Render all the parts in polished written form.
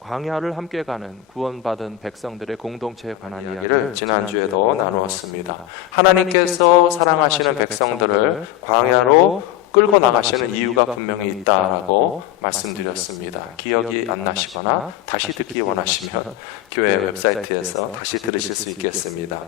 광야를 함께 가는 구원받은 백성들의 공동체에 관한 이야기를 지난주에도 나누었습니다. 하나님께서 사랑하시는 백성들을 광야로 끌고 나가시는 이유가 분명히 있다라고 말씀드렸습니다. 기억이 안 나시거나 다시 듣기 원하시면 교회 웹사이트에서 다시 들으실 수 있겠습니다.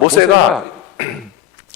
모세가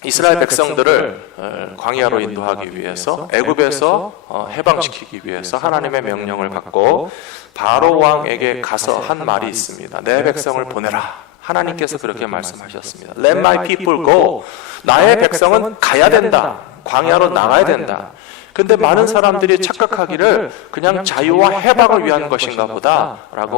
이스라엘 백성들을 광야로 인도하기 위해서, 애굽에서 해방시키기 위해서 하나님의 명령을 받고 바로 왕에게 가서 한 말이 있습니다. 내 백성을 보내라. 하나님께서 그렇게 말씀하셨습니다. Let my people go. 나의 백성은 가야 된다. 광야로 나가야 된다. 근데 많은 사람들이 착각하기를 그냥 자유와 해방을 위한 것인가 보다 라고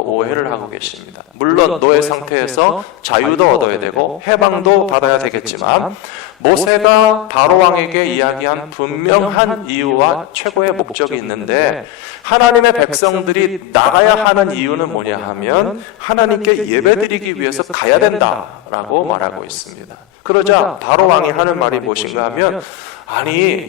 오해를 하고 계십니다. 물론 노예 상태에서 자유도 얻어야 되고 해방도 받아야 되겠지만 모세가 바로왕에게 이야기한 분명한 이유와 최고의 목적이 있는데, 하나님의 백성들이 나가야 하는 이유는 뭐냐 하면 하나님께 예배드리기 위해서 가야 된다라고 말하고 있습니다. 그러자 바로왕이 하는 말이 무엇인가 하면, 아니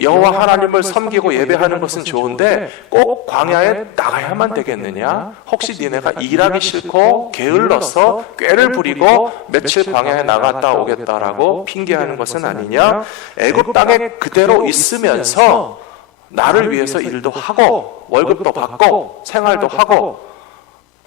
여호와 하나님을 섬기고 예배하는 것은 좋은데 꼭 광야에 나가야만 되겠느냐? 혹시 니네가 일하기 싫고 게을러서 꾀를 부리고 며칠 광야에 나갔다 오겠다라고 핑계하는 것은 아니냐? 애굽 땅에 그대로 있으면서 나를 위해서 일도 하고 월급도 받고 생활도 하고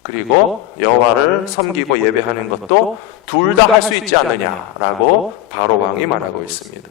그리고 여호와를 섬기고 예배하는 것도 둘 다 할 수 있지 않느냐라고 바로왕이 말하고 있습니다.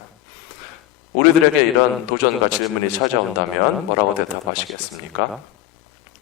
우리들에게 이런 도전과 질문이 찾아온다면 뭐라고 대답하시겠습니까?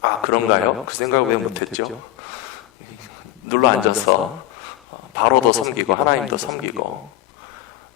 아, 그런가요? 그 생각을 왜 못했죠? 눌러 앉아서 바로도 섬기고 하나님도 섬기고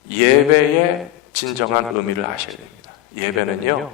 예배의 진정한 의미를 아셔야 됩니다. 예배는요,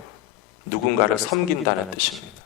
누군가를 섬긴다는 뜻입니다.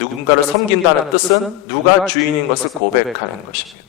누군가를 섬긴다는 뜻은 누가 주인인 것을 고백하는 것입니다.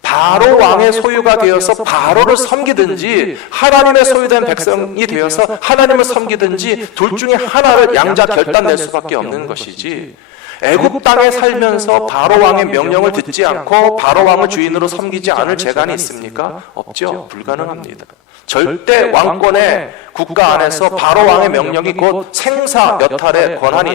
바로 왕의 소유가 되어서 바로를 섬기든지 하나님의 소유된 백성이 되어서 하나님을 섬기든지 둘 중에 하나를 양자 결단낼 수밖에 없는 것이지, 애굽 땅에 살면서 바로 왕의 명령을 듣지 않고 바로 왕을 주인으로 섬기지 않을 재간이 있습니까? 없죠. 불가능합니다. 절대 왕권의 국가 안에서 바로 왕의 명령이 곧 생사 여탈의 권한이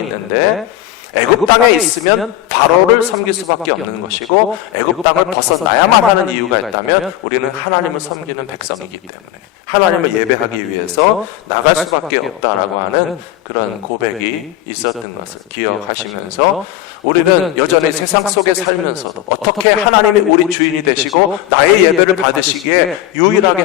있는데, 애굽 땅에 있으면 바로를 섬길 수밖에 없는 것이고, 애굽 땅을 벗어나야만 하는 이유가 있다면 우리는 하나님을 섬기는 백성이기 때문에 하나님을 예배하기 위해서 나갈 수밖에 없다라고 하는 그런 고백이 있었던 것을 기억하시면서, 우리는 여전히 세상 속에 살면서도 어떻게 하나님이 우리 주인이 되시고 나의 예배를 받으시기에 유일하게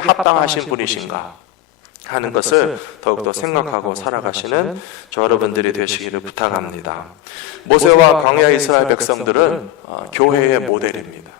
합당하신 분이신가 하는 것을 더욱더 생각하고 살아가시는 저 여러분들이 되시기를 부탁합니다. 모세와 광야 이스라엘 백성들은 교회의 모델입니다.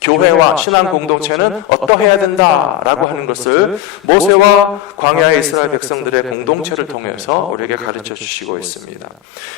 교회와 신앙 공동체는 어떠해야 된다라고 하는 것을 모세와 광야 이스라엘 백성들의 공동체를 통해서 우리에게 가르쳐 주시고 있습니다.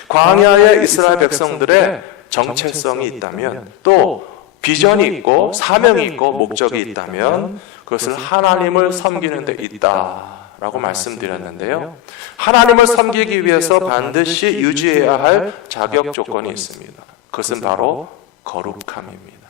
광야의 이스라엘 백성들의 정체성이 있다면, 또 비전이 있고 사명이 있고 목적이 있다면 그것을 하나님을 섬기는 데 있다 라고 말씀드렸는데요, 하나님을 섬기기 위해서 반드시 유지해야 할 자격 조건이 있습니다. 그것은 바로 거룩함입니다.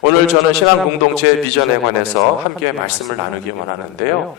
오늘 저는 신앙 공동체의 비전에 관해서 함께 말씀을 나누기 원하는데요,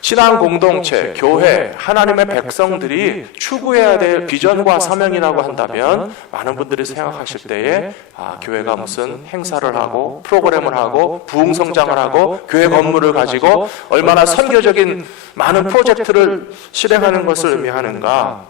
신앙 공동체, 교회, 하나님의 백성들이 추구해야 될 비전과 사명이라고 한다면 많은 분들이 생각하실 때에 교회가 무슨 행사를 하고 프로그램을 하고 부흥성장을 하고 교회 건물을 가지고 얼마나 선교적인 많은 프로젝트를 실행하는 것을 의미하는가?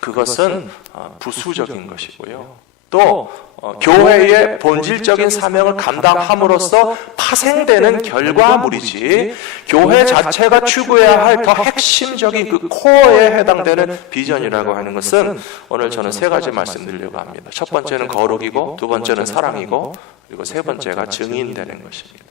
그것은 부수적인 것이고요. 또 교회의 본질적인 사명을 감당함으로써 파생되는 결과물이지, 교회 자체가 추구해야 할 더 핵심적인 그 코어에 해당되는 비전이라고 하는 것은 오늘 저는 세 가지 말씀드리려고 합니다. 첫 번째는 거룩이고, 두 번째는 사랑이고, 그리고 세 번째가 증인되는 것입니다.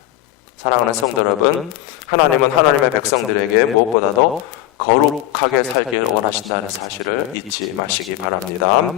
사랑하는 성도 여러분, 하나님은 하나님의 백성들에게 무엇보다도 거룩하게 살기를 원하신다는 사실을 잊지 마시기 바랍니다.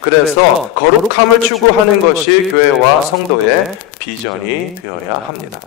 그래서 거룩함을 추구하는 것이 교회와 성도의 비전이 되어야 합니다.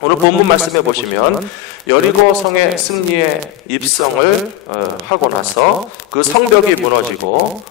오늘 본문 말씀해 보시면 여리고 성의 승리의 입성을 하고 나서 그 성벽이 무너지고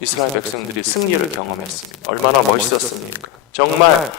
이스라엘 백성들이 승리를 경험했습니다. 얼마나 멋있었습니까? 정말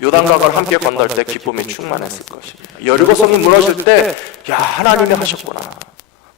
요단강을 함께 건널 때 기쁨이 충만했을 것입니다. 여리고성이 무너질 때, 야, 하나님이 하셨구나.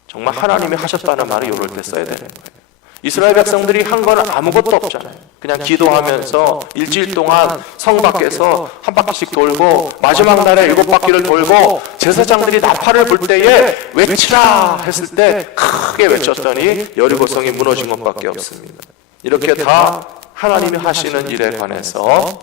정말 하나님이 하셨다는 말을 이럴 때 써야 되는 거예요. 이스라엘 백성들이 한 건 아무것도 없잖아요. 그냥 기도하면서 일주일 동안 성 밖에서 한 바퀴씩 돌고 마지막 날에 7바퀴를 돌고 제사장들이 나팔을 불 때에 외치라 했을 때 크게 외쳤더니 여리고성이 무너진 것밖에 없습니다. 이렇게 다 하나님이 하시는 일에 관해서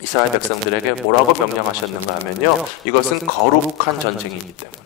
이스라엘 백성들에게 뭐라고 명령하셨는가 하면요, 이것은 거룩한 전쟁이기 때문에.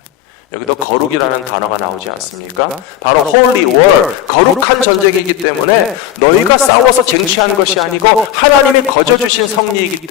여기도 거룩이라는 단어가 나오지 않습니까? 바로 Holy War, 거룩한 전쟁이기 때문에 너희가 싸워서 쟁취하는 것이 아니고 하나님이 거저주신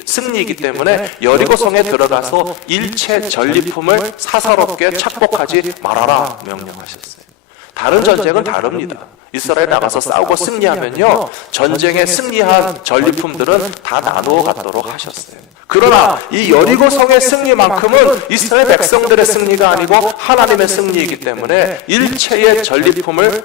승리이기 때문에 여리고성에 들어가서 일체 전리품을 사사롭게 착복하지 말아라 명령하셨어요. 다른 전쟁은 다릅니다. 이스라엘 나가서 싸우고 승리하면요, 전쟁에 승리한 전리품들은 다 나누어 갖도록 하셨어요. 그러나 이 여리고성의 승리만큼은 이스라엘 백성들의 승리가 아니고 하나님의 승리이기 때문에 일체의 전리품을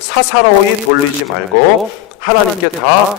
사사로이 돌리지 말고 하나님께 다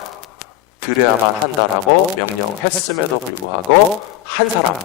드려야만 한다라고 명령했음에도 불구하고 한 사람,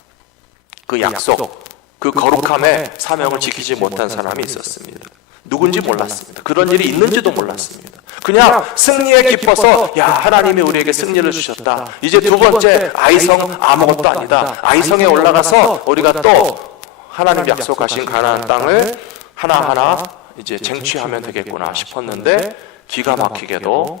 그 약속, 그 거룩함의 사명을 지키지 못한 사람이 있었습니다. 누군지 몰랐습니다. 그런 일이 있는지도 몰랐습니다. 그냥 승리에 기뻐서 야, 하나님이 우리에게 승리를 주셨다. 이제 두 번째 아이성 아무것도 아니다. 아이성에 올라가서 우리가 또 하나님 약속하신 가나안 땅을 하나하나 이제 쟁취하면 되겠구나 싶었는데 기가 막히게도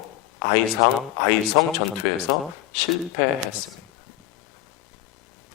아이성 전투에서 실패했습니다.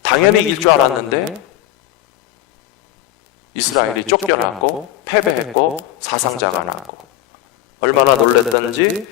당연히 이길 줄 알았는데 이스라엘이 쫓겨나고 패배했고 사상자가 났고 얼마나 놀랬던지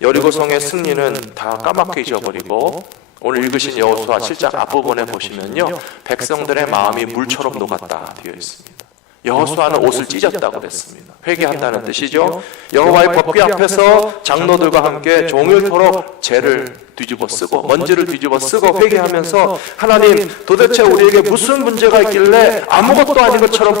여리고성의 승리는 다 까맣게 잊어버리고 오늘 읽으신 여호수아 7장 앞부분에 보시면요, 백성들의 마음이 물처럼 녹았다 되어 있습니다. 여호수아는 옷을 찢었다고 그랬습니다. 회개한다는 뜻이죠. 여호와의 법궤 앞에서 장로들과 함께 종일토록 죄를 뒤집어 쓰고 먼지를 뒤집어 쓰고 회개하면서 하나님, 도대체 우리에게 무슨 문제가 있길래 아무것도 아닌 것처럼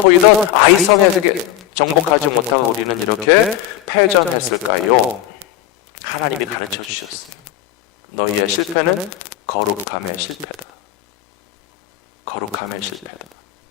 보이던 아이성에게 정복하지 못하고 우리는 이렇게 패전했을까요? 하나님이 가르쳐 주셨어요. 너희의 실패는 거룩함의 실패다. 거룩함의 실패다.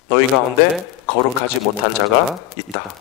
너희 가운데 거룩하지 못한 자가 있다.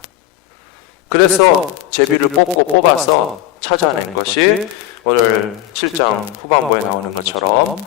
그래서 제비를 뽑아서 찾아낸 것이 오늘 7장 후반부에 나오는 것처럼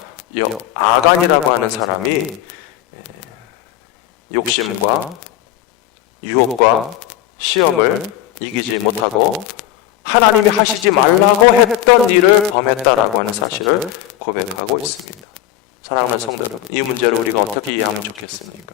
아간이라고 하는 사람이 욕심과 유혹과 시험을 이기지 못하고 하나님이 하시지 말라고 했던 일을 범했다라고 하는 사실을 고백하고 있습니다. 사랑하는 성도 여러분, 이 문제를 우리가 어떻게 이해하면 좋겠습니까?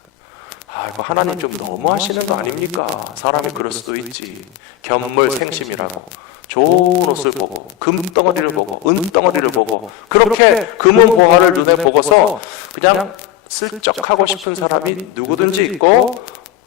아이고, 하나님 좀 너무 하시는 거 아닙니까? 사람이 그럴 수도 있지. 견물생심이라고 좋은 옷을 보고 금덩어리를 보고 은덩어리를 보고 그렇게 금은 보화를 눈에 보고서 그냥 슬쩍 하고 싶은 사람이 누구든지 있고,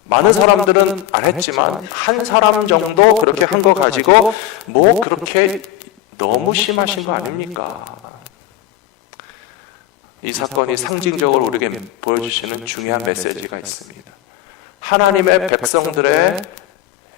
많은 사람들은 안 했지만 한 사람 정도 그렇게 한 거 가지고 뭐 그렇게 너무 심하신 거 아닙니까? 이 사건이 상징적으로 우리에게 보여주시는 중요한 메시지가 있습니다. 하나님의 백성들의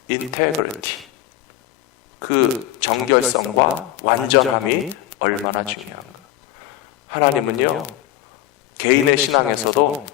인테그리티, 그 정결성과 완전함이 얼마나 중요한가. 하나님은요, 개인의 신앙에서도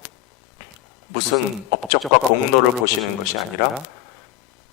무슨 업적과 공로를 보시는 것이 아니라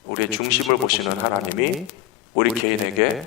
우리의 중심을 보시는 하나님이 우리 개인에게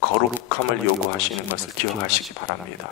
거룩함을 요구하시는 것을 기억하시기 바랍니다.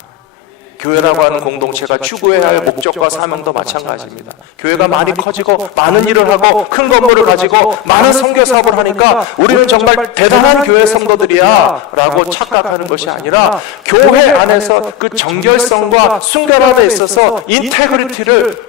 교회라고 하는 공동체가 추구해야 할 목적과 사명도 마찬가지입니다. 교회가 많이 커지고 많은 일을 하고 큰 건물을 가지고 많은 선교 사업을 하니까 우리는 정말 대단한 교회 성도들이야 라고 착각하는 것이 아니라 교회 안에서 그 정결성과 순결함에 있어서 인테그리티를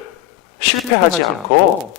실패하지 않고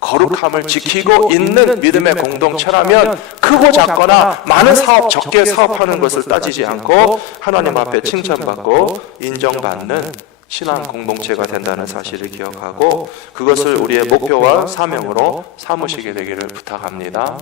거룩함을 지키고 있는 믿음의 공동체라면 크고 작거나 많은 사업, 적게 사업하는 것을 따지지 않고 하나님 앞에 칭찬받고 인정받는 신앙 공동체가 된다는 사실을 기억하고 그것을 우리의 목표와 사명으로 삼으시게 되기를 부탁합니다.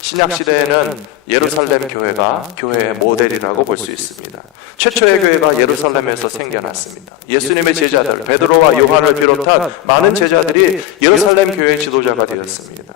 신약시대에는 예루살렘 교회가 교회의 모델이라고 볼 수 있습니다. 최초의 교회가 예루살렘에서 생겨났습니다. 예수님의 제자들 베드로와 요한을 비롯한 많은 제자들이 예루살렘 교회의 지도자가 되었습니다.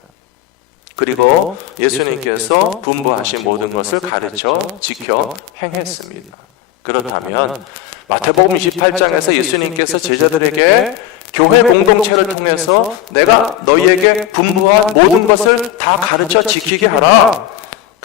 그리고 예수님께서 분부하신 모든 것을 가르쳐 지켜 행했습니다. 그렇다면 마태복음 28장에서 예수님께서 제자들에게 교회 공동체를 통해서 내가 너희에게 분부한 모든 것을 다 가르쳐 지키게 하라.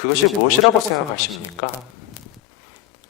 그것이 무엇이라고 생각하십니까?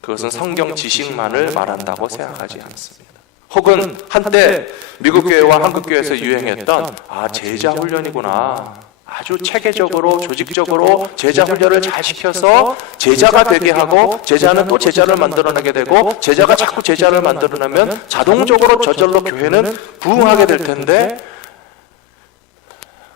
그것은 성경 지식만을 말한다고 생각하지 않습니다. 혹은 한때 미국 교회와 한국 교회에서 유행했던 제자 훈련이구나. 아주 체계적으로 조직적으로 제자 훈련을 잘 시켜서 제자가 되게 하고 제자는 또 제자를 만들어내게 되고 제자가 자꾸 제자를 만들어내면 자동적으로 저절로 교회는 부흥하게 될 텐데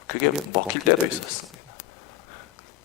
그게 먹힐 때도 있었습니다.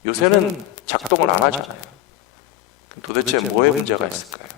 요새는 작동을 안 하잖아요. 도대체 뭐에 문제가 있을까요?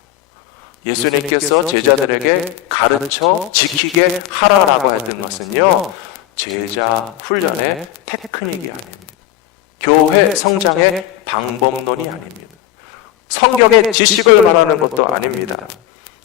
예수님께서 제자들에게 가르쳐 지키게 하라라고 했던 것은요, 제자 훈련의 테크닉이 아닙니다. 교회 성장의 방법론이 아닙니다. 성경의 지식을 말하는 것도 아닙니다.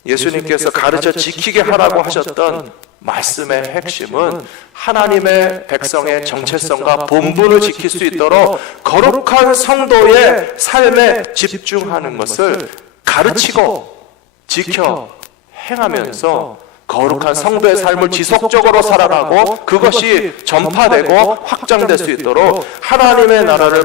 예수님께서 가르쳐 지키게 하라고 하셨던 말씀의 핵심은 하나님의 백성의 정체성과 본분을 지킬 수 있도록 거룩한 성도의 삶에 집중하는 것을 가르치고 지켜 행하면서 거룩한 성도의 삶을 지속적으로 살아가고 그것이 전파되고 확장될 수 있도록 하나님의 나라를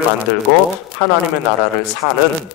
만들고 하나님의 나라를 사는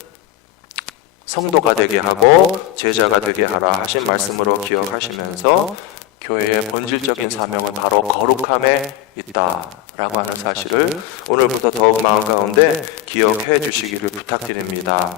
성도가 되게 하고 제자가 되게 하라 하신 말씀으로 기억하시면서 교회의 본질적인 사명은 바로 거룩함에 있다라고 하는 사실을 오늘부터 더욱 마음 가운데 기억해 주시기를 부탁드립니다.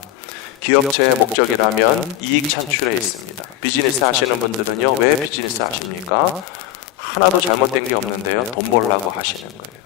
기업체의 목적이라면 이익 창출에 있습니다. 비즈니스 하시는 분들은요, 왜 비즈니스 하십니까? 하나도 잘못된 게 없는데요, 돈 벌려고 하시는 거예요.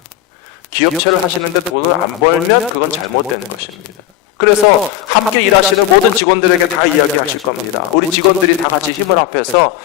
기업체를 하시는데 돈을 안 벌면 그건 잘못된 것입니다. 그래서 함께 일하시는 모든 직원들에게 다 이야기하실 겁니다. 우리 직원들이 다 같이 힘을 합해서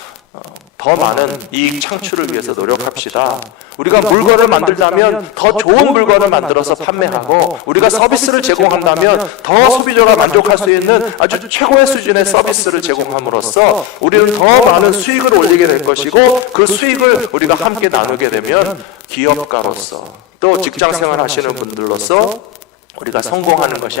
더 많은 이익 창출을 위해서 노력합시다. 우리가 물건을 만들다면 더 좋은 물건을 만들어서 판매하고 우리가 서비스를 제공한다면 더 소비자가 만족할 수 있는 아주 최고의 수준의 서비스를 제공함으로써 우리는 더 많은 수익을 올리게 될 것이고 그 수익을 우리가 함께 나누게 되면 기업가로서 또 직장생활 하시는 분들로서 우리가 성공하는 것이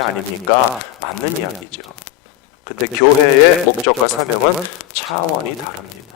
아닙니까? 맞는 이야기죠. 근데 교회의 목적과 사명은 차원이 다릅니다.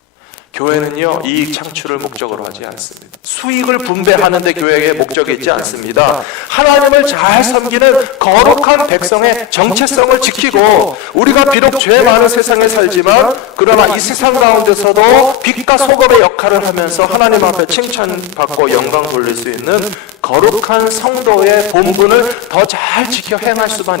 교회는요, 이익 창출을 목적으로 하지 않습니다. 수익을 분배하는 데 교회의 목적이 있지 않습니다. 하나님을 잘 섬기는 거룩한 백성의 정체성을 지키고 우리가 비록 죄 많은 세상에 살지만 그러나 이 세상 가운데서도 빛과 소금의 역할을 하면서 하나님 앞에 칭찬받고 영광 돌릴 수 있는 거룩한 성도의 본분을 더 잘 지켜 행할 수만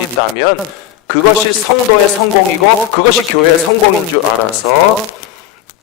있다면 그것이 성도의 성공이고 그것이 교회의 성공인 줄 알아서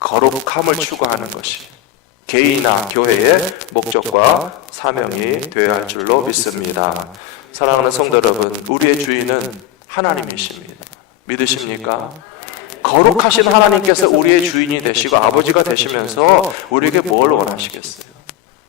거룩함을 추구하는 것이 개인이나 교회의 목적과 사명이 되어야 할 줄로 믿습니다. 사랑하는 성도 여러분, 우리의 주인은 하나님이십니다. 믿으십니까? 거룩하신 하나님께서 우리의 주인이 되시고 아버지가 되시면서 우리에게 뭘 원하시겠어요?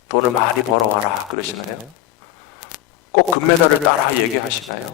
돈을 많이 벌어와라 그러시나요? 꼭 금메달을 따라 얘기하시나요?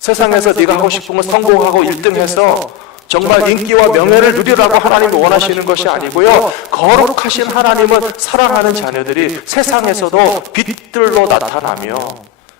세상에서 네가 하고 싶은 건 성공하고 1등해서 정말 인기와 명예를 누리라고 하나님이 원하시는 것이 아니고요. 거룩하신 하나님은 사랑하는 자녀들이 세상에서도 빛들로 나타나며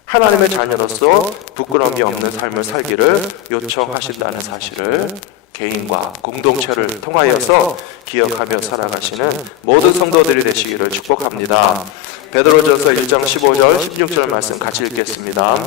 하나님의 자녀로서 부끄러움이 없는 삶을 살기를 요청하신다는 사실을 개인과 공동체를 통하여서 기억하며 살아가시는 모든 성도들이 되시기를 축복합니다. 베드로전서 1장 15절 16절 말씀 같이 읽겠습니다.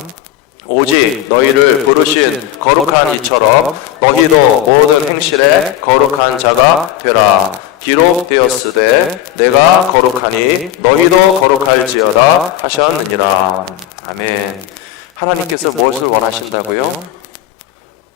오직 너희를 부르신 거룩한 이처럼 너희도 모든 행실에 거룩한 자가 되라. 기록되었으되 내가 거룩하니 너희도 거룩할지어다 하셨느니라. 아멘. 하나님께서 무엇을 원하신다고요?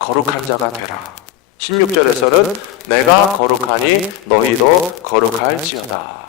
거룩한 자가 되라. 16절에서는 내가 거룩하니 너희도 거룩할지어다.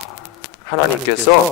하나님께서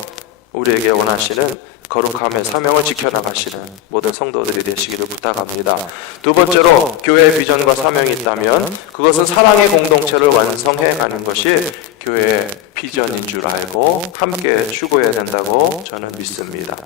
우리에게 원하시는 거룩함의 사명을 지켜나가시는 모든 성도들이 되시기를 부탁합니다. 두 번째로 교회의 비전과 사명이 있다면 그것은 사랑의 공동체를 완성해 가는 것이 교회의 비전인 줄 알고 함께 추구해야 된다고 저는 믿습니다.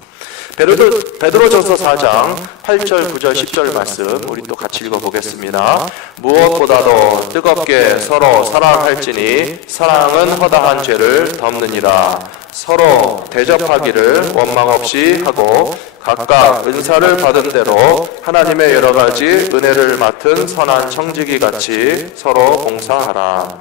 베드로전서 4장 8절, 9절, 10절 말씀 우리 또 같이 읽어보겠습니다. 무엇보다도 뜨겁게 서로 사랑할지니 사랑은 허다한 죄를 덮느니라. 서로 대접하기를 원망 없이 하고 각각 은사를 받은 대로 하나님의 여러 가지 은혜를 맡은 선한 청지기 같이 서로 봉사하라.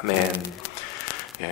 아멘.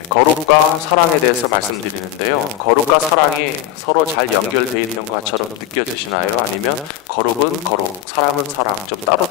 거룩과 사랑에 대해서 말씀드리는데요. 거룩과 사랑이 서로 잘 연결되어 있는 것처럼 느껴지시나요? 아니면 거룩은 거룩, 사랑은 사랑, 좀 따로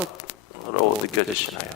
느껴지시나요?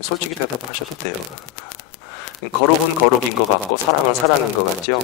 솔직히 대답하셔도 돼요. 거룩은 거룩인 것 같고 사랑은 사랑인 것 같죠?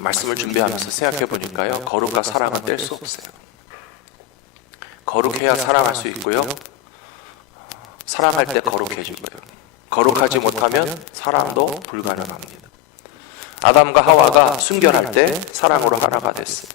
말씀을 준비하면서 생각해 보니까요, 거룩과 사랑은 뗄 수 없어요. 거룩해야 사랑할 수 있고요, 사랑할 때 거룩해지고요. 거룩하지 못하면 사랑도 불가능합니다. 아담과 하와가 순결할 때 사랑으로 하나가 됐어요.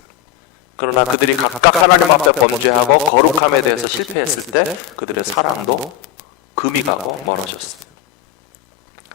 그러나 그들이 각각 하나님 앞에 범죄하고 거룩함에 대해서 실패했을 때 그들의 사랑도 금이 가고 멀어졌어요.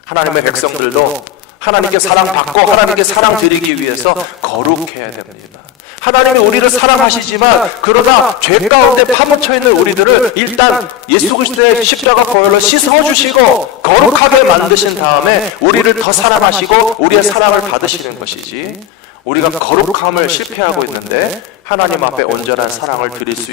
하나님의 백성들도 하나님께 사랑받고 하나님께 사랑 드리기 위해서 거룩해야 됩니다. 하나님이 우리를 사랑하시지만 그러나 죄 가운데 파묻혀 있는 우리들을 일단 예수 그리스도의 십자가 보혈로 씻어주시고 거룩하게 만드신 다음에 우리를 더 사랑하시고 우리의 사랑을 받으시는 것이지, 우리가 거룩함을 실패하고 있는데 하나님 앞에 온전한 사랑을 드릴 수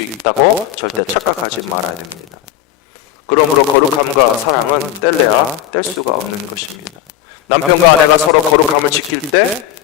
있다고 절대 착각하지 말아야 됩니다. 그러므로 거룩함과 사랑은 뗄래야 뗄 수가 없는 것입니다. 남편과 아내가 서로 거룩함을 지킬 때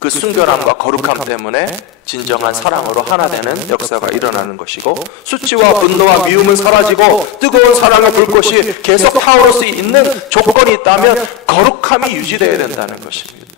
그 순결함과 거룩함 때문에 진정한 사랑으로 하나 되는 역사가 일어나는 것이고, 수치와 분노와 미움은 사라지고 뜨거운 사랑의 불꽃이 계속 타오를 수 있는 조건이 있다면 거룩함이 유지되어야 된다는 것입니다.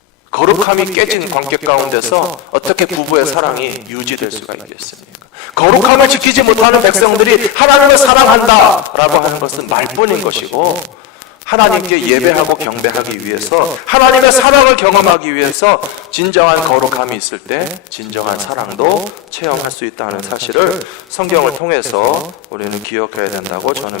거룩함이 깨진 관계 가운데서 어떻게 부부의 사랑이 유지될 수가 있겠습니까? 거룩함을 지키지 못하는 백성들이 하나님을 사랑한다라고 하는 것은 말뿐인 것이고, 하나님께 예배하고 경배하기 위해서, 하나님의 사랑을 경험하기 위해서 진정한 거룩함이 있을 때 진정한 사랑도 체험할 수 있다는 사실을 성경을 통해서 우리는 기억해야 된다고 저는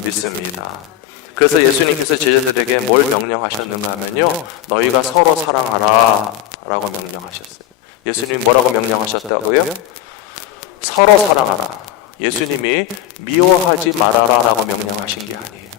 믿습니다. 그래서 예수님께서 제자들에게 뭘 명령하셨는가 하면요, 너희가 서로 사랑하라 라고 명령하셨어요. 예수님이 뭐라고 명령하셨다고요? 서로 사랑하라. 예수님이 미워하지 말아라 라고 명령하신 게 아니에요.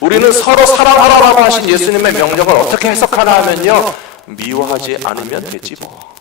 우리는 서로 사랑하라고 하신 예수님의 명령을 어떻게 해석하나 하면요, 미워하지 않으면 되지 뭐.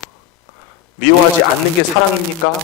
미워하지 않는 게 사랑입니까?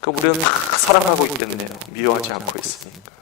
그럼 우리는 다 사랑하고 있겠네요. 미워하지 않고 있으니까.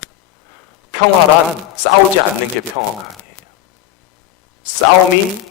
평화란 싸우지 않는 게 평화가 아니에요. 싸움이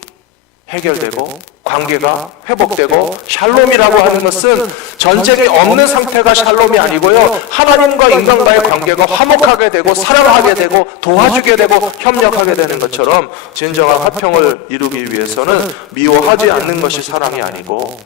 해결되고 관계가 회복되고, 샬롬이라고 하는 것은 전쟁이 없는 상태가 샬롬이 아니고요, 하나님과 인간과의 관계가 화목하게 되고 사랑하게 되고 도와주게 되고 협력하게 되는 것처럼 진정한 화평을 이루기 위해서는 미워하지 않는 것이 사랑이 아니고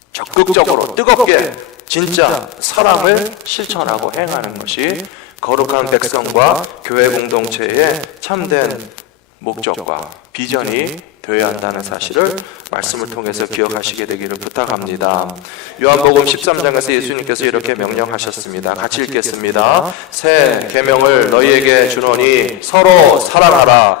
적극적으로 뜨겁게 진짜 사랑을 실천하고 행하는 것이 거룩한 백성과 교회 공동체의 참된 목적과 비전이 되어야 한다는 사실을 말씀을 통해서 기억하시게 되기를 부탁합니다. 요한복음 13장에서 예수님께서 이렇게 명령하셨습니다. 같이 읽겠습니다. 새 계명을 너희에게 주노니 서로 사랑하라.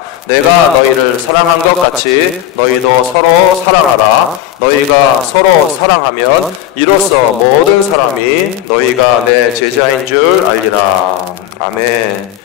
내가 너희를 사랑한 것 같이 너희도 서로 사랑하라. 너희가 서로 사랑하면 이로써 모든 사람이 너희가 내 제자인 줄 알리라. 아멘.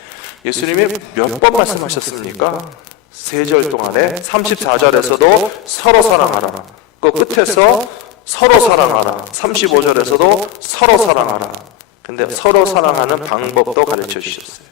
예수님이 몇 번 말씀하셨습니까? 3절 동안에 34절에서도 서로 사랑하라. 그 끝에서 서로 사랑하라. 35절에서도 서로 사랑하라. 근데 서로 사랑하는 방법도 가르쳐 주셨어요.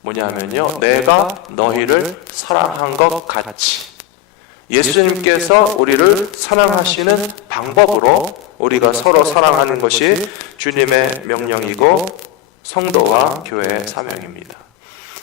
뭐냐면요, 내가 너희를 사랑한 것 같이. 예수님께서 우리를 사랑하시는 방법으로 우리가 서로 사랑하는 것이 주님의 명령이고 성도와 교회의 사명입니다.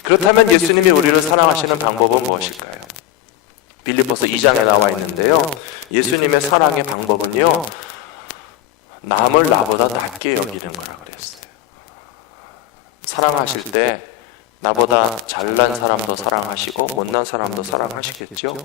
그렇다면 예수님이 우리를 사랑하시는 방법은 무엇일까요? 빌립보서 2장에 나와 있는데요, 예수님의 사랑의 방법은요, 남을 나보다 낮게 여기는 거라 그랬어요. 사랑하실 때 나보다 잘난 사람도 사랑하시고 못난 사람도 사랑하시겠죠?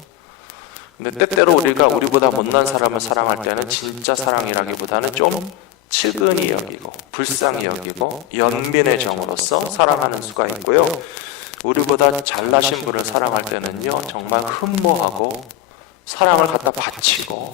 근데 때때로 우리가 우리보다 못난 사람을 사랑할 때는 진짜 사랑이라기보다는 좀 측은히 여기고 불쌍히 여기고 연민의 정으로서 사랑하는 수가 있고요, 우리보다 잘나신 분을 사랑할 때는요, 정말 흠모하고 사랑을 갖다 바치고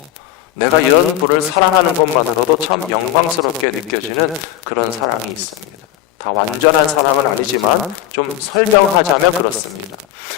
내가 이런 분을 사랑하는 것만으로도 참 영광스럽게 느껴지는 그런 사랑이 있습니다. 다 완전한 사랑은 아니지만 좀 설명하자면 그렇습니다.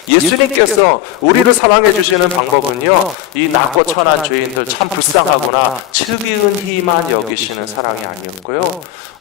예수님께서 우리를 사랑해 주시는 방법은요, 이 낮고 천한 죄인들 참 불쌍하구나 측은히만 여기시는 사랑이 아니었고요,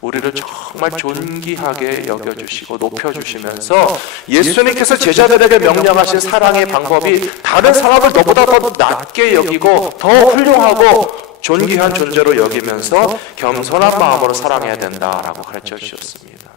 우리를 정말 존귀하게 여겨주시고 높여주시면서 예수님께서 제자들에게 명령하신 사랑의 방법이 다른 사람을 너보다 더 낮게 여기고 더 훌륭하고 존귀한 존재로 여기면서 겸손한 마음으로 사랑해야 된다라고 가르쳐 주셨습니다.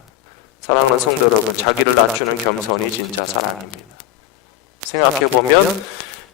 사랑하는 성도 여러분, 자기를 낮추는 겸손이 진짜 사랑입니다. 생각해보면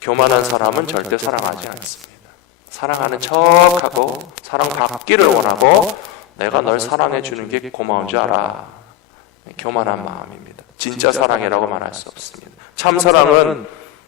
교만한 사람은 절대 사랑하지 않습니다. 사랑하는 척하고 사랑받기를 원하고 내가 널 사랑해 주는 게 고마운 줄 알아. 교만한 마음입니다. 진짜 사랑이라고 말할 수 없습니다. 참 사랑은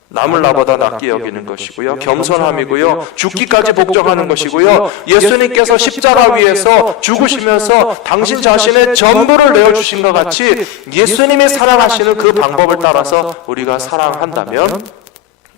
남을 나보다 낮게 여기는 것이고요, 겸손함이고요, 죽기까지 복종하는 것이고요, 예수님께서 십자가 위에서 죽으시면서 당신 자신의 전부를 내어주신 것 같이 예수님이 사랑하시는 그 방법을 따라서 우리가 사랑한다면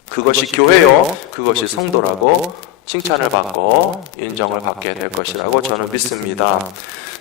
그것이 교회요, 그것이 성도라고 칭찬을 받고 인정을 받게 될 것이라고 저는 믿습니다.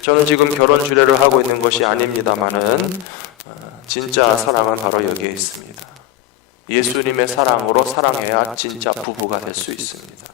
저는 지금 결혼 주례를 하고 있는 것이 아닙니다마는 진짜 사랑은 바로 여기에 있습니다. 예수님의 사랑으로 사랑해야 진짜 부부가 될 수 있습니다.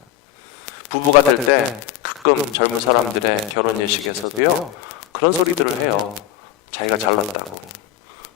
부부가 될 때 가끔 젊은 사람들의 결혼 예식에서도요, 그런 소리들을 해요. 자기가 잘났다고,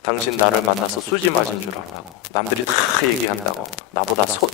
당신 나를 만나서 수지 맞은 줄 알라고, 남들이 다 얘기한다고,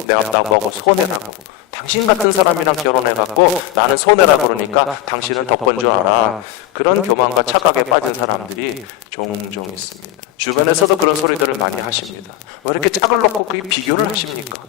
내가 나보고 손해라고, 당신 같은 사람이랑 결혼해갖고 나는 손해라고 그러니까 당신은 덕분 줄 알아. 그런 교만과 착각에 빠진 사람들이 종종 있습니다. 주변에서도 그런 소리들을 많이 하십니다. 왜 이렇게 짝을 놓고 그게 비교를 하십니까?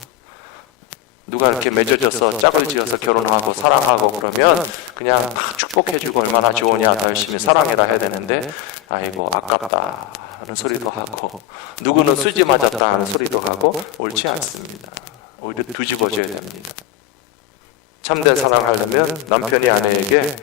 누가 이렇게 맺어져서 짝을 지어서 결혼하고 사랑하고 그러면 그냥 다 축복해주고 얼마나 좋으냐, 다 열심히 사랑해라 해야 되는데, 아이고 아깝다 하는 소리도 하고, 누구는 수지 맞았다 하는 소리도 하고, 옳지 않습니다. 오히려 뒤집어져야 됩니다. 참된 사랑을 하려면 남편이 아내에게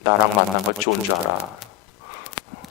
나랑 만난 거 좋은 줄 알아,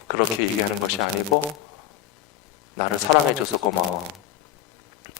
그렇게 얘기하는 것이 아니고, 나를 사랑해줘서 고마워,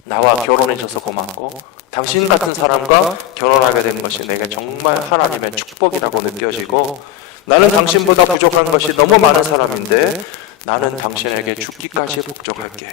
나와 결혼해줘서 고맙고, 당신 같은 사람과 결혼하게 된 것이 내게 정말 하나님의 축복이라고 느껴지고, 나는 당신보다 부족한 것이 너무 많은 사람인데 나는 당신에게 죽기까지 복종할게.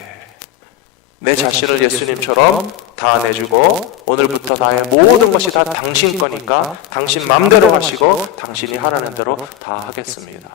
내 자신을 예수님처럼 다 내주고, 오늘부터 나의 모든 것이 다 당신 거니까 당신 맘대로 하시고 당신이 하라는 대로 다 하겠습니다.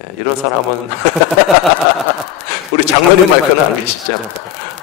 예, 이런 사람은 우리 장로님 말고는 안 계시잖아요.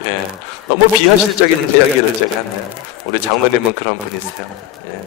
예, 너무 비현실적인 이야기를 제가 했네요. 우리 장로님은 그런 분이세요. 예,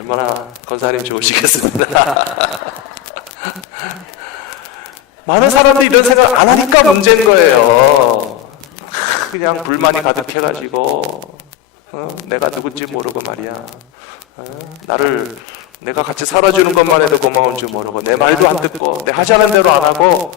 얼마나 권사님 좋으시겠습니다. 많은 사람들이 이런 생각 안 하니까 문제인 거예요. 그냥 불만이 가득해가지고 내가 누군지 모르고 말이야, 내가 같이 살아주는 것만 해도 고마운 줄 모르고, 내 말도 안 듣고 내 하자는 대로 안 하고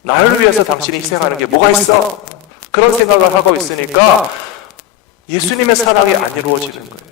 나를 위해서 당신이 희생하는 게 뭐가 있어? 그런 생각을 하고 있으니까 예수님의 사랑이 안 이루어지는 거예요.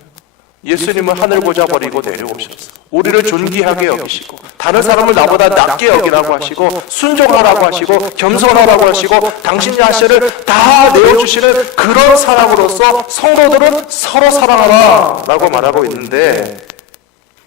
예수님은 하늘 보좌 버리고 내려오셔서 우리를 존귀하게 여기시고, 다른 사람을 나보다 낮게 여기라고 하시고, 순종하라고 하시고, 겸손하라고 하시고, 당신 자신을 다 내어주시는 그런 사랑으로서 성도들은 서로 사랑하라 라고 말하고 있는데,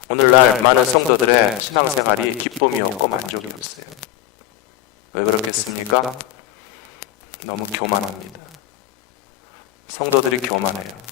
오늘날 많은 성도들의 신앙생활이 기쁨이 없고 만족이 없어요. 왜 그렇겠습니까? 너무 교만합니다. 성도들이 교만해요.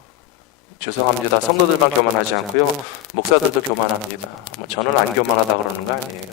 죄송합니다. 성도들만 교만하지 않고요, 목사들도 교만합니다. 저는 안 교만하다 그러는 거 아니에요.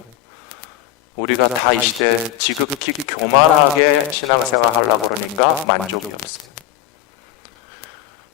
우리가 다 이 시대에 지극히 교만하게 신앙생활 하려고 그러니까 만족이 없어요.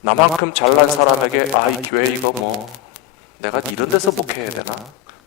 나만큼 잘난 사람에게 이 교회 이거 뭐 내가 이런 데서 목회해야 되나?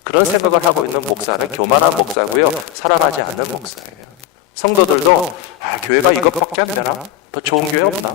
그런 생각을 하고 있는 목사는 교만한 목사고요, 사랑하지 않는 목사예요. 성도들도 교회가 이것밖에 안 되나? 더 좋은 교회 없나?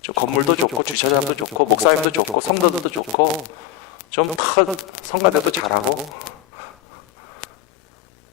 저 건물도 좋고 주차장도 좋고 목사님도 좋고 성도들도 좋고 좀 다 성가대도 잘하고,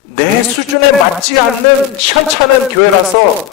내 수준에 맞지 않는 현찮은 교회라서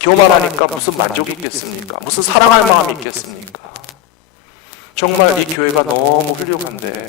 교만하니까 무슨 만족이 있겠습니까? 무슨 사랑할 마음이 있겠습니까? 정말 이 교회가 너무 훌륭한데,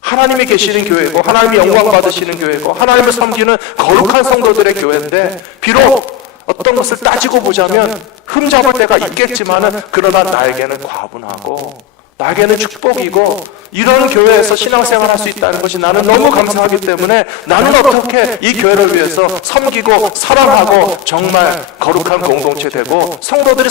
하나님이 계시는 교회고 하나님이 영광 받으시는 교회고 하나님을 섬기는 거룩한 성도들의 교회인데, 비록 어떤 것을 따지고 보자면 흠잡을 때가 있겠지만은, 그러나 나에게는 과분하고 나에게는 축복이고 이런 교회에서 신앙생활 할 수 있다는 것이 나는 너무 감사하기 때문에 나는 어떻게 이 교회를 위해서 섬기고 사랑하고 정말 거룩한 공동체 되고 성도들이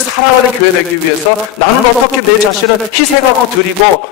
사랑하는 교회 되기 위해서 나는 어떻게 내 자신을 희생하고 드리고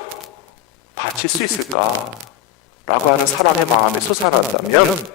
바칠 수 있을까? 라고 하는 사랑의 마음이 솟아난다면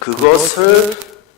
그것을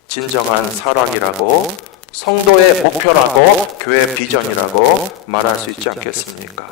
진정한 사랑이라고, 성도의 목표라고, 교회의 비전이라고 말할 수 있지 않겠습니까?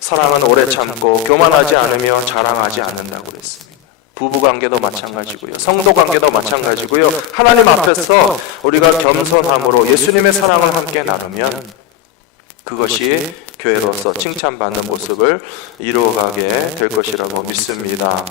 사랑은 오래 참고 교만하지 않으며 자랑하지 않는다고 그랬습니다. 부부관계도 마찬가지고요, 성도관계도 마찬가지고요, 하나님 앞에서 우리가 겸손함으로 예수님의 사랑을 함께 나누면 그것이 교회로서 칭찬받는 모습을 이루어가게 될 것이라고 믿습니다.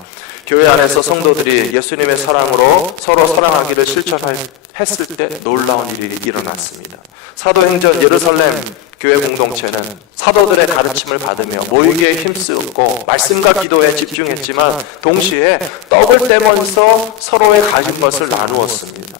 교회 안에서 성도들이 예수님의 사랑으로 서로 사랑하기를 실천했을 때 놀라운 일이 일어났습니다. 사도행전 예루살렘 교회 공동체는 사도들의 가르침을 받으며 모이기에 힘쓰고 말씀과 기도에 집중했지만 동시에 떡을 떼면서 서로의 가진 것을 나누었습니다.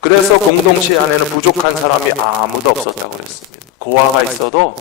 그래서 공동체 안에는 부족한 사람이 아무도 없었다고 그랬습니다. 고아가 있어도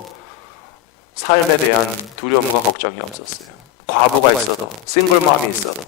삶에 대한 두려움과 걱정이 없었어요. 과부가 있어도, 싱글맘이 있어도,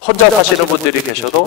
혼자 사시는 분들이 계셔도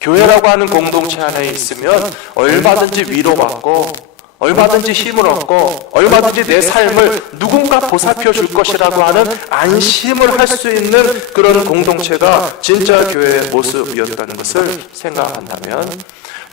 교회라고 하는 공동체 안에 있으면 얼마든지 위로받고 얼마든지 힘을 얻고 얼마든지 내 삶을 누군가 보살펴 줄 것이라고 하는 안심을 할 수 있는 그런 공동체가 진짜 교회의 모습이었다는 것을 생각한다면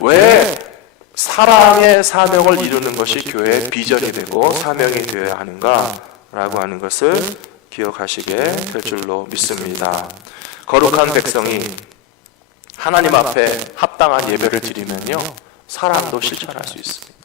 왜 사랑의 사명을 이루는 것이 교회의 비전이 되고 사명이 되어야 하는가라고 하는 것을 기억하시게 될 줄로 믿습니다. 거룩한 백성이 하나님 앞에 합당한 예배를 드리면요, 사랑도 실천할 수 있습니다.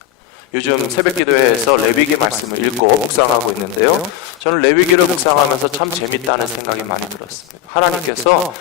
요즘 새벽기도회에서 레위기 말씀을 읽고 묵상하고 있는데요, 저는 레위기를 묵상하면서 참 재밌다는 생각이 많이 들었습니다. 하나님께서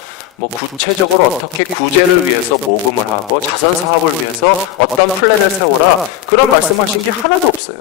구체적으로 어떻게 구제를 위해서 모금을 하고 자선 사업을 위해서 어떤 플랜을 세우라, 그런 말씀하신 게 하나도 없어요.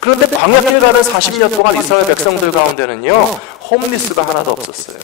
그런데 광야길 가는 40년 동안 이스라엘 백성들 가운데는요, 홈리스가 하나도 없었어요.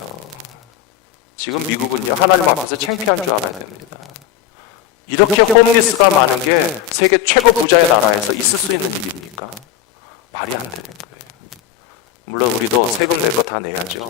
지금 미국은요, 하나님 앞에서 창피한 줄 알아야 됩니다. 이렇게 홈리스가 많은 게 세계 최고 부자의 나라에서 있을 수 있는 일입니까? 말이 안 되는 거예요. 물론 우리도 세금 낼 거 다 내야죠.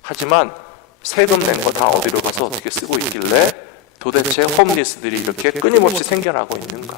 하지만 세금 낸 거 다 어디로 가서 어떻게 쓰고 있길래 도대체 홈리스들이 이렇게 끊임없이 생겨나고 있는가?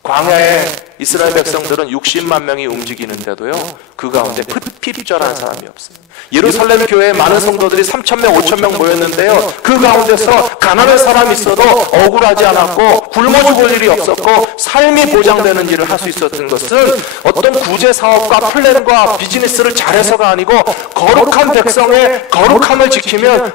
광야에 이스라엘 백성들은 60만 명이 움직이는데도요, 그 가운데 피립절한 사람이 없어요. 예루살렘 교회에 많은 성도들이 3,000명, 5,000명 모였는데요, 그 가운데서 가난한 사람이 있어도 억울하지 않았고 굶어 죽을 일이 없었고 삶이 보장되는 일을 할 수 있었던 것은 어떤 구제 사업과 플랜과 비즈니스를 잘해서가 아니고 거룩한 백성의 거룩함을 지키면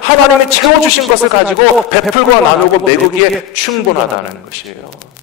하나님이 채워주신 것을 가지고 베풀고 나누고 메꾸기에 충분하다는 것이에요.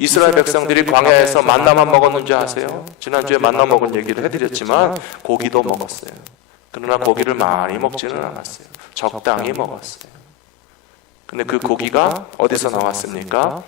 이스라엘 백성들이 광야에서 만나만 먹었는지 아세요? 지난주에 만나 먹은 얘기를 해드렸지만 고기도 먹었어요. 그러나 고기를 많이 먹지는 않았어요. 적당히 먹었어요. 근데 그 고기가 어디서 나왔습니까?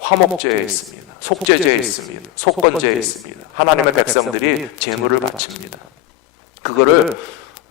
화목제에 있습니다. 속죄제에 있습니다. 속건제에 있습니다. 하나님의 백성들이 제물을 바칩니다. 그거를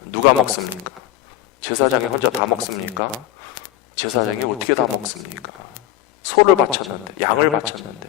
누가 먹습니까? 제사장이 혼자 다 먹습니까? 제사장이 어떻게 다 먹습니까? 소를 바쳤는데, 양을 바쳤는데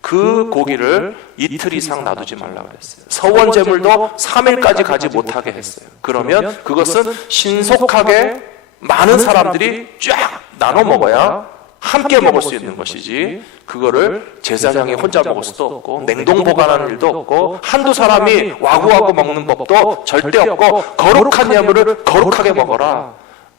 그 고기를 이틀 이상 놔두지 말라고 그랬어요. 서원 제물도 3일까지 가지 못하게 했어요. 그러면 그것은 신속하게 많은 사람들이 쫙 나눠 먹어야 함께 먹을 수 있는 것이지, 그거를 제사장이 혼자 먹을 수도 없고 냉동 보관하는 일도 없고 한두 사람이 와구와구 먹는 법도 절대 없고, 거룩한 예물을 거룩하게 먹어라.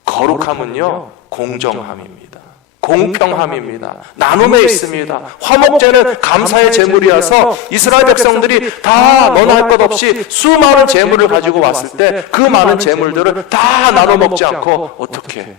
거룩함은요, 공정함입니다. 공평함입니다. 나눔에 있습니다. 화목제는 감사의 제물이어서 이스라엘 백성들이 다 너나 할 것 없이 수많은 제물을 가지고 왔을 때 그 많은 제물들을 다 나눠 먹지 않고 어떻게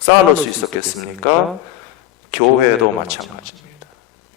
쌓아놓을 수 있었겠습니까? 교회도 마찬가지입니다.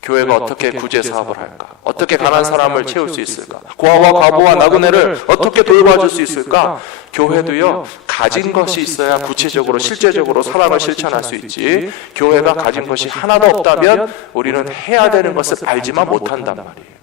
교회가 어떻게 구제 사업을 할까? 어떻게 가난한 사람을 채울 수 있을까? 고아와 과부와 나그네를 어떻게 돌봐줄 수 있을까? 교회도요, 가진 것이 있어야 구체적으로 실제적으로 사랑을 실천할 수 있지, 교회가 가진 것이 하나도 없다면 우리는 해야 되는 것을 알지만 못한단 말이에요.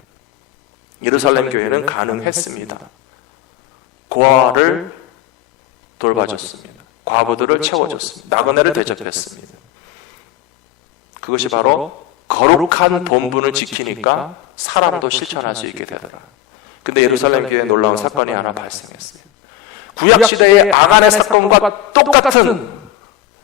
예루살렘 교회는 가능했습니다. 고아를 돌봐줬습니다. 과부들을 채워줬습니다. 나그네를 대접했습니다. 그것이 바로 거룩한 본분을 지키니까 사랑도 실천할 수 있게 되더라. 근데 예루살렘 교회에 놀라운 사건이 하나 발생했어요. 구약시대의 아간의 사건과 똑같은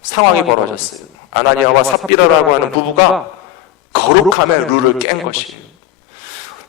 상황이 벌어졌어요. 아나니아와 삽비라라고 하는 부부가 거룩함의 룰을 깬 것이에요.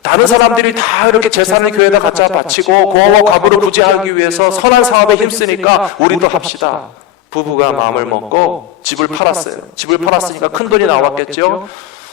다른 사람들이 다 이렇게 재산을 교회에다 갖다 바치고 고아와 과부를 구제하기 위해서 선한 사업에 힘쓰니까 우리도 합시다. 부부가 마음을 먹고 집을 팔았어요. 집을 팔았으니까 큰 돈이 나왔겠죠.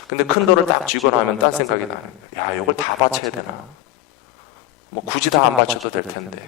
근데 큰 돈을 딱 쥐고 나면 딴 생각이 나는 거예요. 야, 이걸 다 바쳐야 되나? 뭐 굳이 다 안 바쳐도 될 텐데.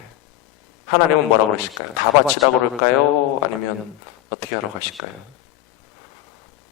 하나님은 뭐라고 그러실까요? 다 바치라고 그럴까요? 아니면 어떻게 하라고 하실까요?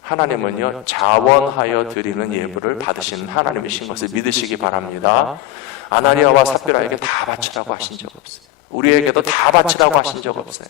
하나님은요, 자원하여 드리는 예물을 받으시는 하나님이신 것을 믿으시기 바랍니다. 아나니아와 삽비라에게 다 바치라고 하신 적 없어요. 우리에게도 다 바치라고 하신 적 없어요.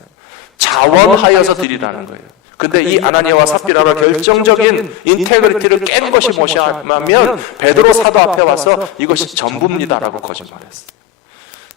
자원하여서 드리라는 거예요. 근데 이 아나니아와 삽비라가 결정적인 인테그리티를 깬 것이 무엇이냐면 베드로 사도 앞에 와서 이것이 전부입니다라고 거짓말했어요.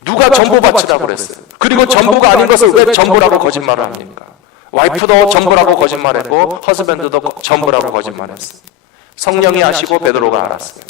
누가 전부 바치라고 그랬어요. 그리고 전부가 아닌 것을 왜 전부라고 거짓말을 합니까? 와이프도 전부라고 거짓말했고 허스밴드도 전부라고 거짓말했어요. 성령이 아시고 베드로가 알았어요.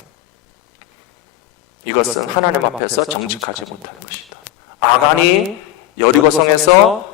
이것은 하나님 앞에서 정직하지 못하는 것이다. 아간이 여리고성에서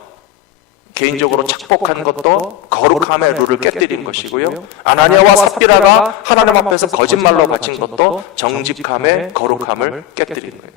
개인적으로 착복한 것도 거룩함의 룰을 깨뜨린 것이고요. 아나니아와 삽비라가 하나님 앞에서 거짓말로 바친 것도 정직함의 거룩함을 깨뜨린 거예요.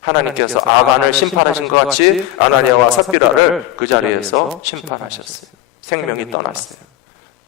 하나님께서 아간을 심판하신 것 같이 아나니아와 삽비라를 그 자리에서 심판하셨어요. 생명이 떠났어요.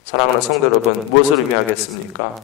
사랑하는 성도 여러분, 무엇을 의미하겠습니까?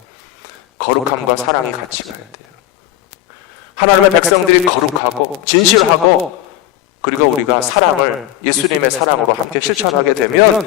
거룩함과 사랑이 같이 가야 돼요. 하나님의 백성들이 거룩하고 진실하고 그리고 우리가 사랑을 예수님의 사랑으로 함께 실천하게 되면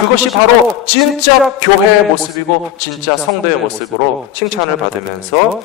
그것이 바로 진짜 교회의 모습이고 진짜 성도의 모습으로 칭찬을 받으면서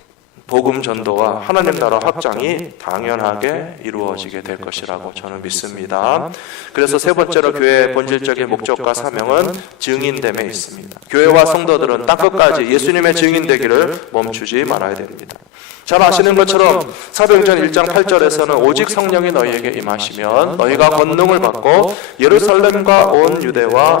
복음 전도와 하나님 나라 확장이 당연하게 이루어지게 될 것이라고 저는 믿습니다. 그래서 세 번째로 교회의 본질적인 목적과 사명은 증인됨에 있습니다. 교회와 성도들은 땅끝까지 예수님의 증인 되기를 멈추지 말아야 됩니다. 잘 아시는 것처럼 사도행전 1장 8절에서는 오직 성령이 너희에게 임하시면 너희가 권능을 받고 예루살렘과 온 유대와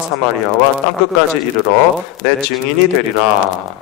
사마리아와 땅끝까지 이르러 내 증인이 되리라.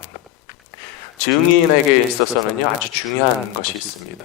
증인에게 있어서는요 아주 중요한 것이 있습니다.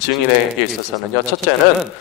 증인에게 있어서는요 첫째는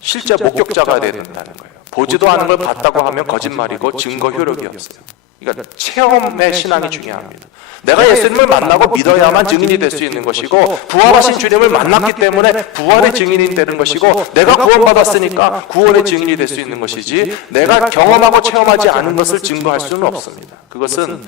실제 목격자가 돼야 된다는 거예요. 보지도 않은 걸 봤다고 하면 거짓말이고 증거 효력이 없어요. 그러니까 체험의 신앙이 중요합니다. 내가 예수님을 만나고 믿어야만 증인이 될 수 있는 것이고 부활하신 주님을 만났기 때문에 부활의 증인이 되는 것이고 내가 구원받았으니까 구원의 증인이 될 수 있는 것이지 내가 경험하고 체험하지 않은 것을 증거할 수는 없습니다. 그것은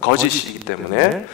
거짓이기 때문에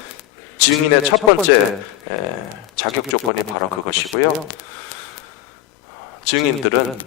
증인의 첫 번째 자격 조건이 바로 그것이고요. 증인들은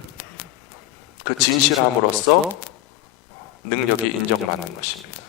그 진실함으로써 능력이 인정받는 것입니다.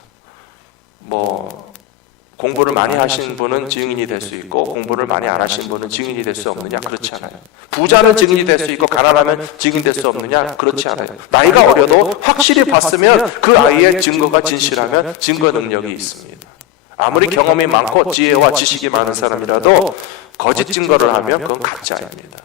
공부를 많이 하신 분은 증인이 될 수 있고 공부를 많이 안 하신 분은 증인이 될 수 없느냐? 그렇지 않아요. 부자는 증인이 될 수 있고 가난하면 증인 될 수 없느냐? 그렇지 않아요. 나이가 어려도 확실히 봤으면 그 아이의 증거가 진실하면 증거 능력이 있습니다. 아무리 경험이 많고 지혜와 지식이 많은 사람이라도 거짓 증거를 하면 그건 가짜입니다.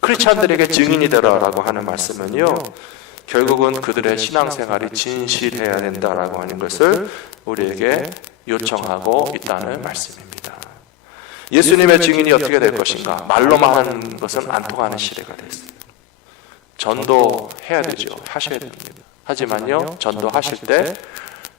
크리스찬들에게 증인이 되라라고 하는 말씀은요 결국은 그들의 신앙생활이 진실해야 된다라고 하는 것을 우리에게 요청하고 있다는 말씀입니다. 예수님의 증인이 어떻게 될 것인가? 말로만 하는 것은 안 통하는 시대가 됐어요. 전도해야 되죠. 하셔야 됩니다. 하지만요 전도하실 때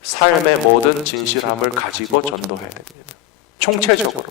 삶의 모든 진실함을 가지고 전도해야 됩니다. 총체적으로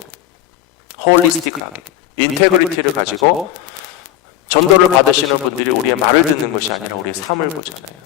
홀리스틱하게 인테그리티를 가지고 전도를 받으시는 분들이 우리의 말을 듣는 것이 아니라 우리의 삶을 보잖아요.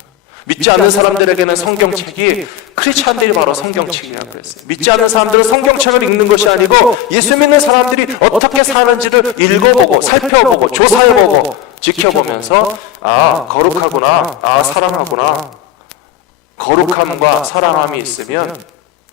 믿지 않는 사람들에게는 성경책이 크리스찬들이 바로 성경책이라고 그랬어요. 믿지 않는 사람들은 성경책을 읽는 것이 아니고 예수 믿는 사람들이 어떻게 사는지를 읽어보고 살펴보고 조사해보고 지켜보면서 거룩하구나, 사랑하구나. 거룩함과 사랑함이 있으면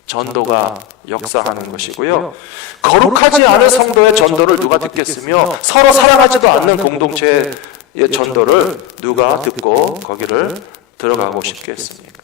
전도가 역사하는 것이고요. 거룩하지 않은 성도의 전도를 누가 듣겠으며 서로 사랑하지도 않는 공동체의 전도를 누가 듣고 거기를 들어가고 싶겠습니까?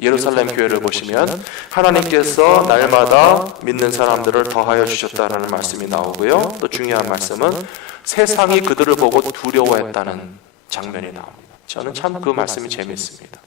예루살렘 교회를 보시면 하나님께서 날마다 믿는 사람들을 더하여 주셨다는 말씀이 나오고요. 또 중요한 말씀은 세상이 그들을 보고 두려워했다는 장면이 나옵니다. 저는 참 그 말씀이 재밌습니다.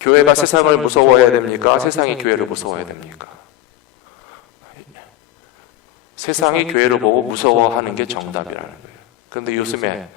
교회가 세상을 무서워해야 됩니까? 세상이 교회를 무서워해야 됩니까? 세상이 교회를 보고 무서워하는 게 정답이라는 거예요. 그런데 요즘에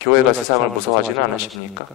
교회가 세상을 무서워하지는 않으십니까?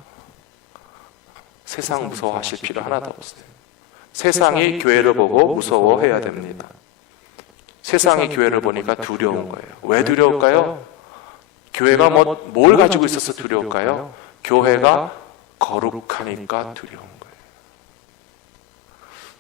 세상 무서워하실 필요 하나도 없어요. 세상이 교회를 보고 무서워해야 됩니다. 세상이 교회를 보니까 두려운 거예요. 왜 두려울까요? 교회가 뭘 가지고 있어서 두려울까요? 교회가 거룩하니까 두려운 거예요.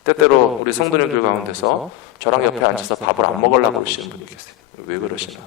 때때로 우리 성도님들 가운데서 저랑 옆에 앉아서 밥을 안 먹으려고 그러시는 분이 계세요. 왜 그러시나?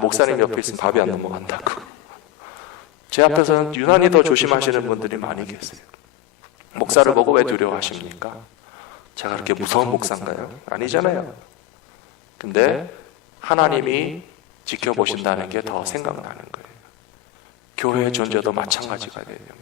목사님 옆에 있으면 밥이 안 넘어간다고. 제 앞에서는 유난히 더 조심하시는 분들이 많이 계세요. 목사를 보고 왜 두려워하십니까? 제가 그렇게 무서운 목사인가요? 아니잖아요. 근데 하나님이 지켜보신다는 게 더 생각나는 거예요. 교회의 존재도 마찬가지가 됩니다.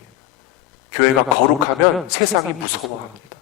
교회가 거룩하면 세상이 무서워합니다.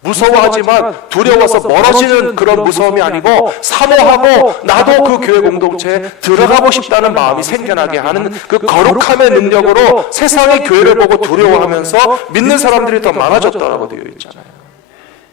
무서워하지만 두려워서 멀어지는 그런 무서움이 아니고 사모하고 나도 그 교회 공동체에 들어가고 싶다는 마음이 생겨나게 하는 그 거룩함의 능력으로 세상이 교회를 보고 두려워하면서 믿는 사람들이 더 많아졌다고 되어 있잖아요.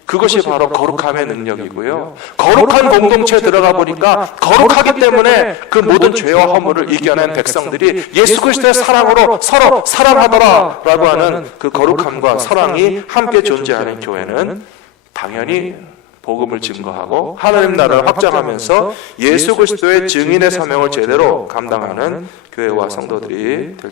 그것이 바로 거룩함의 능력이고요. 거룩한 공동체에 들어가 보니까 거룩하기 때문에 그 모든 죄와 허물을 이겨낸 백성들이 예수 그리스도의 사랑으로 서로 사랑하더라라고 하는 그 거룩함과 사랑이 함께 존재하는 교회는 당연히 복음을 증거하고 하나님 나라를 확장하면서 예수 그리스도의 증인의 사명을 제대로 감당하는 교회와 성도들이 될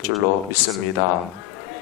줄로 믿습니다.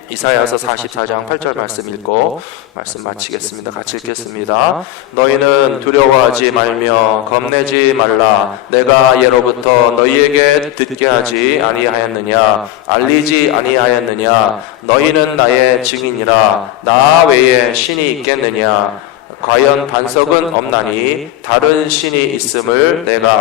이사야서 44장 8절 말씀 읽고 말씀 마치겠습니다. 같이 읽겠습니다. 너희는 두려워하지 말며 겁내지 말라. 내가 예로부터 너희에게 듣게 하지 아니하였느냐? 알리지 아니하였느냐? 너희는 나의 증인이라. 나 외에 신이 있겠느냐? 과연 반석은 없나니 다른 신이 있음을 내가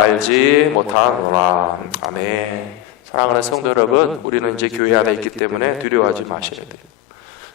알지 못하노라. 아멘. 사랑하는 성도 여러분, 우리는 이제 교회 안에 있기 때문에 두려워하지 마셔야 돼요.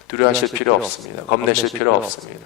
두려워하실 필요 없습니다. 겁내실 필요 없습니다.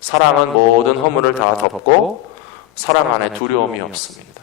사랑은 모든 허물을 다 덮고 사랑 안에 두려움이 없습니다.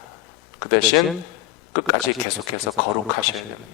그 대신 끝까지 계속해서 거룩하셔야 됩니다.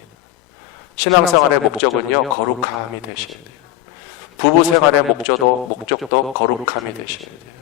신앙생활의 목적은요, 거룩함이 되셔야 돼요. 부부생활의 목적도 거룩함이 되셔야 돼요.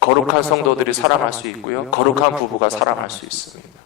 거룩한 성도들이 사랑할 수 있고요, 거룩한 부부가 사랑할 수 있습니다.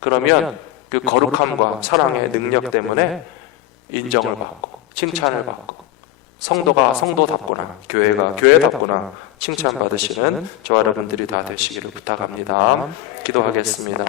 그러면 그 거룩함과 사랑의 능력 때문에 인정을 받고 칭찬을 받고 성도가 성도답구나, 교회가 교회답구나 칭찬받으시는 저와 여러분들이 다 되시기를 부탁합니다. 기도하겠습니다.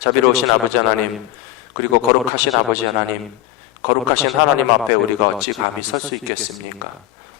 자비로우신 아버지 하나님, 그리고 거룩하신 아버지 하나님, 거룩하신 하나님 앞에 우리가 어찌 감히 설 수 있겠습니까?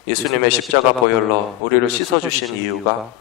예수님의 십자가 보혈로 우리를 씻어주신 이유가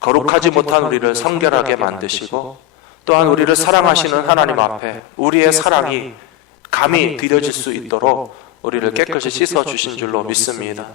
거룩하지 못한 우리를 성결하게 만드시고 또한 우리를 사랑하시는 하나님 앞에 우리의 사랑이 감히 드려질 수 있도록 우리를 깨끗이 씻어주신 줄로 믿습니다.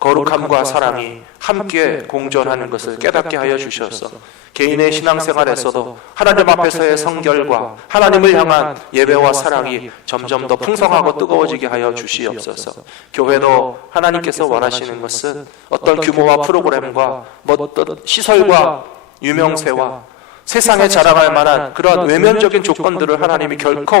거룩함과 사랑이 함께 공존하는 것을 깨닫게 하여 주셔서 개인의 신앙생활에서도 하나님 앞에서의 성결과 하나님을 향한 예배와 사랑이 점점 더 풍성하고 뜨거워지게 하여 주시옵소서. 교회도 하나님께서 원하시는 것은 어떤 규모와 프로그램과 어떤 시설과 유명세와 세상에 자랑할 만한 그런 외면적인 조건들을 하나님이 결코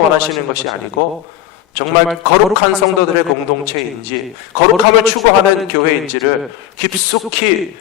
원하시는 것이 아니고 정말 거룩한 성도들의 공동체인지 거룩함을 추구하는 교회인지를 깊숙이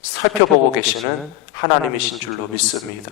살펴보고 계시는 하나님이신 줄로 믿습니다.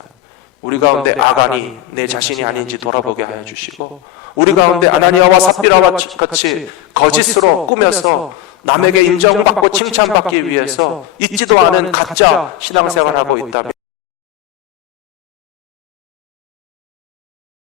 우리 가운데 아간이 내 자신이 아닌지 돌아보게 하여 주시고 우리 가운데 아나니아와 삽비라와 같이 거짓으로 꾸며서 남에게 인정받고 칭찬받기 위해서 있지도 않은 가짜 신앙생활을 하고 있다면